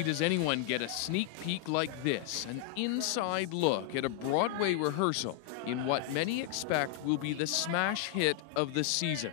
Rarely does anyone get a sneak peek like this, an inside look at a Broadway rehearsal in what many expect will be the smash hit of the season.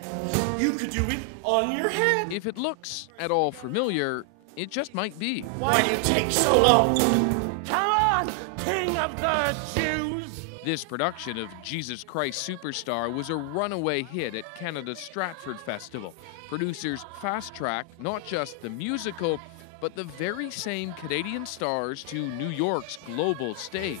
You could do it on your head. If it looks at all familiar, it just might be. Why do you take so long? Come on, King of the Jews! This production of Jesus Christ Superstar was a runaway hit at Canada's Stratford Festival. Producers fast-tracked not just the musical, but the very same Canadian stars to New York's global stage.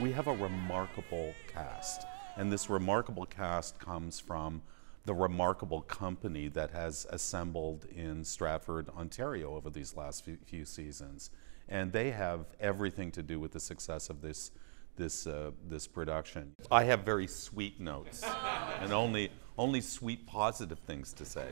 We have a remarkable cast, and this remarkable cast comes from the remarkable company that has assembled in Stratford, Ontario over these last few seasons. And they have everything to do with the success of this production. I have very sweet notes and only sweet positive things to say.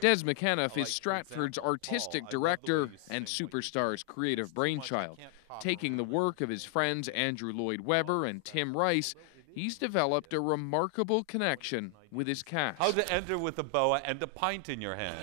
Des McAnuff is Stratford's artistic director and Superstar's creative brainchild. Taking the work of his friends Andrew Lloyd Webber and Tim Rice, he's developed a remarkable connection with his cast. How to enter with a boa and a pint in your hand.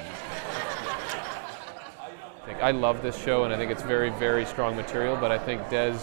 I love this show, and I think it's very, very strong material, but I think Des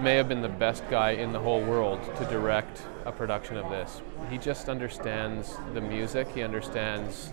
may have been the best guy in the whole world to direct a production of this. He just understands the music, he understands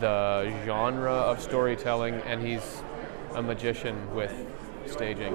the genre of storytelling, and he's a magician with staging.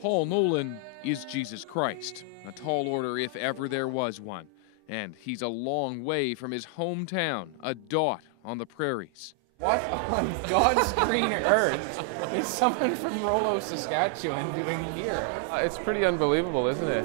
Paul Nolan is Jesus Christ, a tall order if ever there was one. And he's a long way from his hometown, a dot on the prairies. What on God's green earth is someone from Rollo, Saskatchewan doing here? It's pretty unbelievable, isn't it?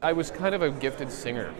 I was kind of a gifted singer,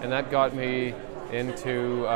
and that got me into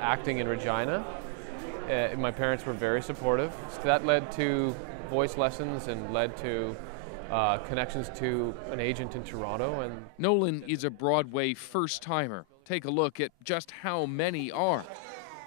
acting in Regina. My parents were very supportive. So that led to voice lessons and led to connections to an agent in Toronto. And Nolan is a Broadway first-timer. Take a look at just how many are.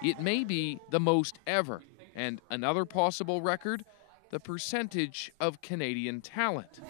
It may be the most ever, and another possible record, the percentage of Canadian talent.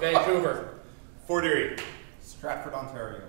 Vancouver. Fort Erie. Stratford, Ontario.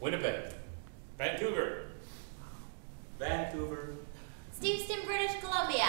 Winnipeg. Vancouver. Vancouver. Steveston, British Columbia.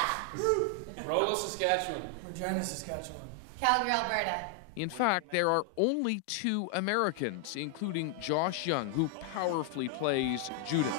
Rollo, Saskatchewan. Regina, Saskatchewan. Calgary, Alberta. In fact, there are only 2 Americans, including Josh Young, who powerfully plays Judas.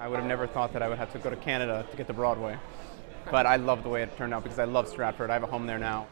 I would have never thought that I would have to go to Canada to get to Broadway. But I love the way it turned out because I love Stratford. I have a home there now.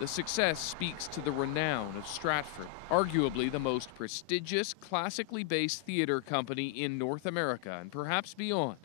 The success speaks to the renown of Stratford, arguably the most prestigious, classically based theater company in North America and perhaps beyond.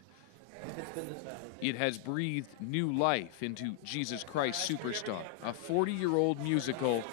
It has breathed new life into Jesus Christ Superstar, a 40-year-old musical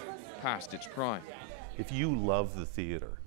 past its prime. If you love the theater,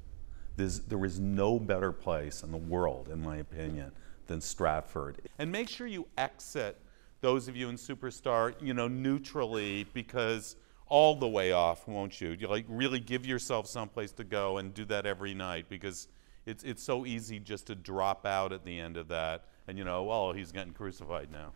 there is no better place in the world, in my opinion, than Stratford. And make sure you exit, those of you in Superstar, neutrally, because all the way off, won't you? You really give yourself someplace to go and do that every night, because it's so easy just to drop out at the end of that, and well, he's getting crucified now.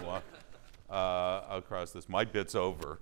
We walk across this. My bit's over.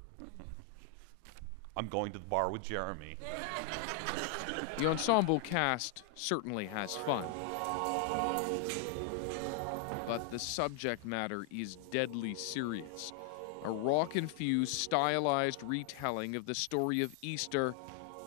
I'm going to the bar with Jeremy. The ensemble cast certainly has fun. But the subject matter is deadly serious. A rock-infused, stylized retelling of the story of Easter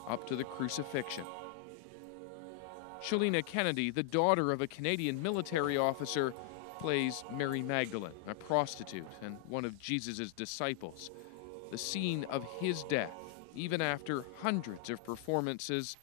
up to the crucifixion. Shalina Kennedy, the daughter of a Canadian military officer, plays Mary Magdalene, a prostitute and one of Jesus' disciples. The scene of his death, even after hundreds of performances,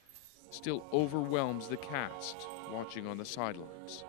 still overwhelms the cast watching on the sidelines.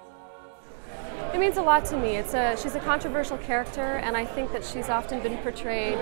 It means a lot to me. She's a controversial character, and I think that she's often been portrayed,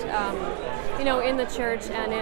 in the church and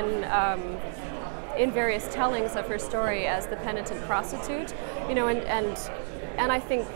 in various tellings of her story as the penitent prostitute. And I think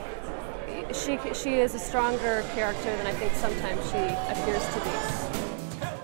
she is a stronger character than I think sometimes she appears to be.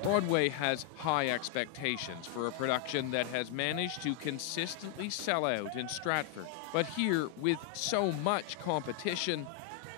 Broadway has high expectations for a production that has managed to consistently sell out in Stratford. But here, with so much competition,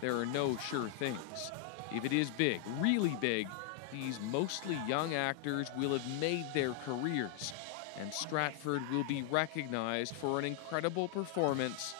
there are no sure things. If it is big, really big, these mostly young actors will have made their careers, and Stratford will be recognized for an incredible performance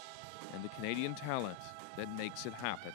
and the Canadian talent that makes it happen.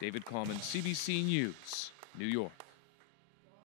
David Coleman, CBC News, New York.